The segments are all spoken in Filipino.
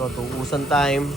So, tuusan time.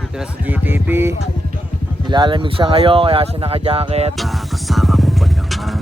Dito na si GTP. Nilalamig siya ngayon kaya siya naka-jacket. Kasama ko pa naman.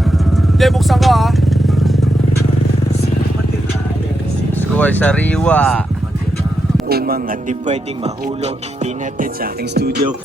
Hindi, buksan ko ha. Suway sariwa. Kung mga di pwedeng mahulog, pinatid sa ating studio.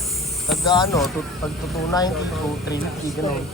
Tag ano, tag 290 to 350 ganun.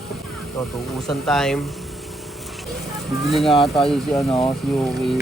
So, tuusan time. Bibili nga tayo si Yuki.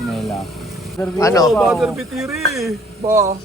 Nela. Ano? Brother Bitiri. Ba?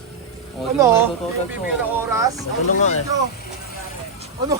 Ano? Bibigyan ng oras? Ano nga eh? Ano?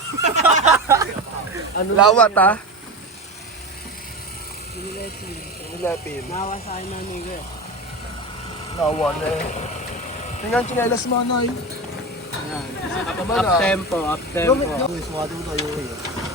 Ano Lawat ha? Nilepin. Nawa sa akin na nigga eh. Nawa na eh. Tingnan chinelas mo, Noy. Up tempo, up tempo. Suwado mo tayo eh.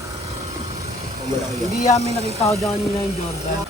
Hindi namin nakita ko dyan kanina yung Jordan.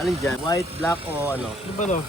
Alin dyan? White, black o ano? Ano ba to?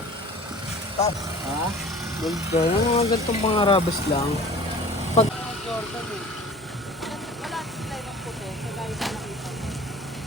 Top. Ha? Jordan. Ang mga ganitong mga rabas lang. Pag...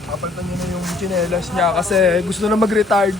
Kapalitan niya na yung chinelas niya kasi gusto na mag-retard.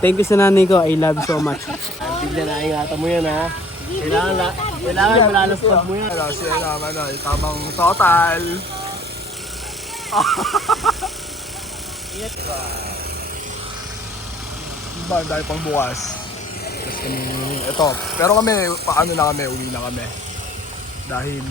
Thank you sa nanay ko. I love you so much. Bigla na ingatan mo yan ha. Kailangan malalaspag mo yan. Ano, siya naman na, tamang total. Diba, ang dahil pang bukas. Tapos kami, ito. Pero kami, paano na kami, uwi na kami. Dahil,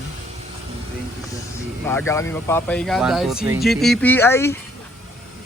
maaga kami magpapahinga dahil si GTP ay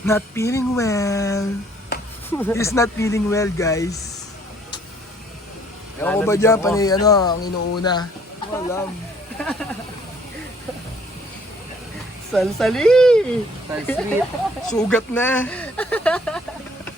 not feeling well. He's not feeling well, guys. Ewan ko ba dyan, panay ang inuuna? Walang. Salsali! Salsweet. Sugat na.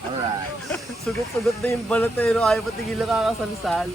Alright. Sugot-sugot na yung balat eh. No? Ayaw patigil na kakasalsal.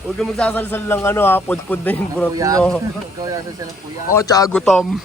Huwag kang magsasalsal lang pudpud na yung burot mo. Ikaw yata siya ng puya. O, tsaka gutom.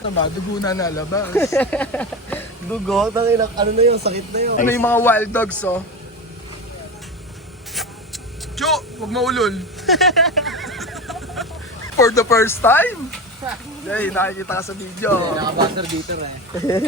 Tama, dugo na nalabas. Dugo, ano na yun, sakit na yun. Ano yung mga wild dogs, oh? Chu, huwag maulol. For the first time. Hey, nakikita ka sa video. Naka-buzzer dito eh.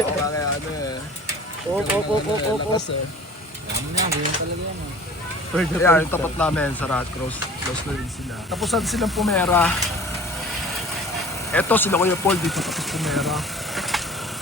Oo, kaya ano eh. Op. Ano na, ganyan talaga yan eh. Kaya yung tapat namin sa Rat Cross. Close na rin sila. Tapos saan silang pumera? Eto, sila Kuya Paul dito tapos pumera.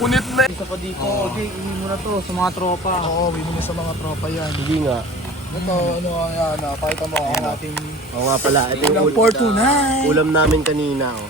Punit na eh. Isa pa dito, okay, iwi mo na to sa mga tropa. Oo, winning sa mga tropa yan. Hindi nga. Ito, ano, ayan, pakita mo ang ating Oo nga pala. Ito yung ulam for tonight. ulam namin kanina. Oh.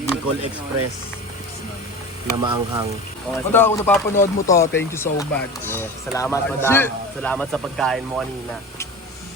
Bicol Express. Na maanghang. Okay, Mada, kung napapanood mo to, thank you so much. yes. Salamat, madam. Salamat sa pagkain mo kanina.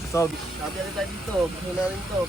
So, sabi na tayo dito. Gusto natin to.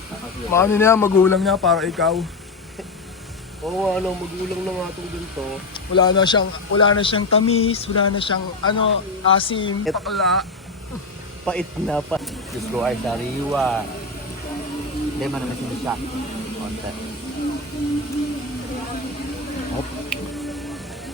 Maano niya, magulang niya, parang ikaw. Oo, magulang na nga itong ganito. Wala na siyang tamis, wala na siyang asim, pakla. Pait na pa. Diyos ko ay sariwa. Hindi, marami siya. Konti.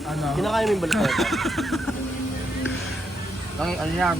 Ano? Kinakain mo yung balik tayo. Ano yan?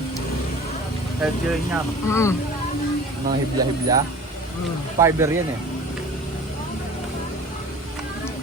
Healthy rin yan. Mga hibla-hibla. Fiber yan eh.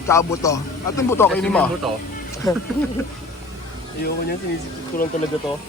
Tsaka buto. At yung buto, kainin mo. Ayoko niya, sinisipit ko lang talaga to.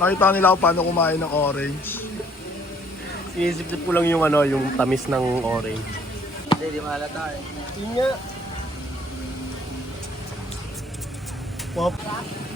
Nakita nila ako paano kumain ng orange. Sinisipit ko lang yung yung tamis ng orange. Hindi mahalata eh. Yun nga. Pop.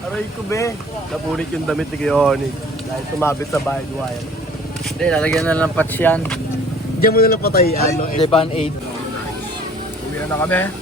Aray ko be. Napunit yung damit ni Keone. Dahil tumabit sa barbed wire. Hindi, lalagyan na lang patch yan. Diyan mo na lang patayan. Hindi, Band-Aid. Uwi na kami.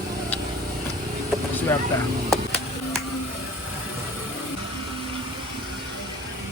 Swerte.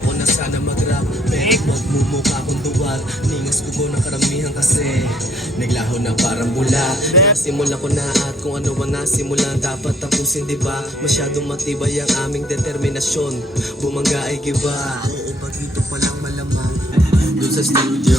Ako na sana mag-rap, pero magmumukha akong duwag. Ningas ko ng karamihan kasi naglaho na parang bula. Simula ko na at kung ano ang nasimulan dapat tapusin, diba? Masyadong matibay ang aming determinasyon. Bumangga ay giba. Oo ba dito palang malamang doon sa studio,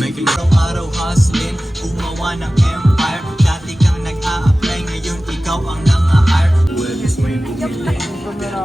making araw-araw hustling, gumawa ng empire. Dati kang nag-a-apply, ngayon ikaw ang nang-a-hire. Well, it's my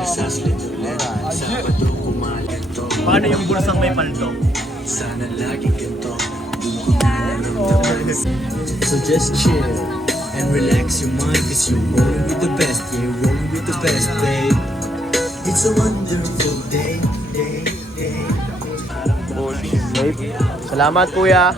Saslit ulit, Sabado kumalito. Paano yung bulsang may paldo? Sana laging ganito, doon ko nararamdaman. So just chill and relax your mind, cause you're rolling with the best, yeah, you're rolling with the best, babe. It's a wonderful day, day, day. Babe, salamat kuya.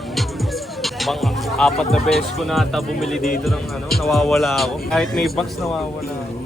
Apat na beses ko na ata bumili dito ng ano, nawawala ako. Kahit may box, nawawala ako.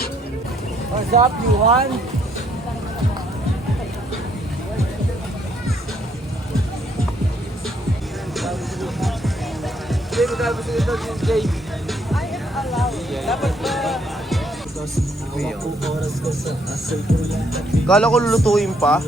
What's up, Yuhan? Kala ko lulutuin pa.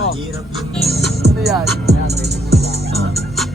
Ano yan?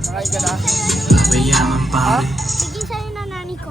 Nakain ka na? Mayaman pare. Bigyan sa'yo na nani ko.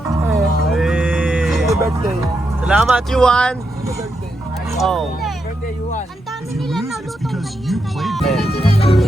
Hey. Happy birthday. Salamat, Yuan. Happy birthday. Oh. Birthday, Yuhan. Ang dami nila nalutong ganyan kaya hindi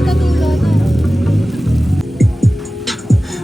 katulad.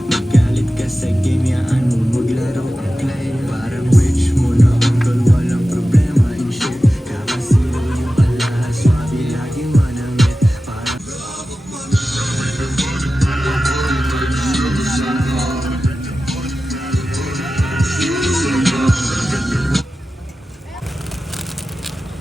Magalit ka sa game, yaan mo maglaro ang play. Parang rich mo na uncle, walang problema in shit. Kakasiro yung alahas, swabe laging manamit. Parang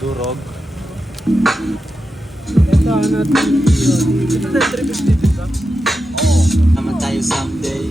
Durog. naman tayo someday.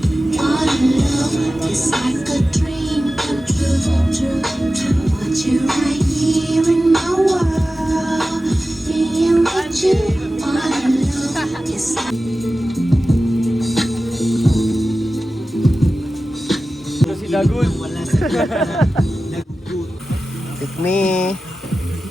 It's like a dream come true. Want you right here in my world. Being with you all alone. It's like Ito si Dagul. Pick me.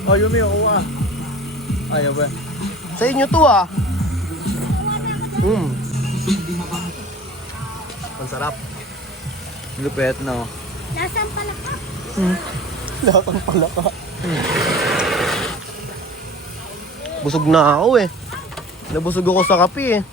Oh, Yumi, ako ah. Ayaw ba? Sa inyo to ah. Ang sarap. Lupet, no? lasang palaka. Lakang pala ka. Busog na ako eh. Nabusog ako sa kape eh.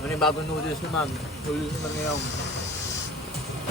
Ano yung bagong noodles ni ma'am? Noodles naman ngayon.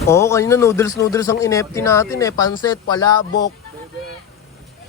Oo, kanina noodles ang inepti natin eh. Pansit, palabok.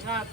Ingat.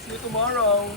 See you tomorrow.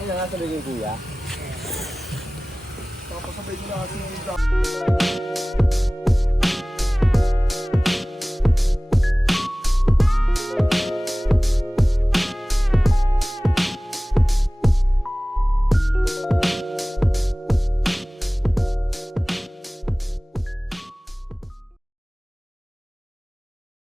Ano nga sabi kay kuya? Papasabay ko na kasi yung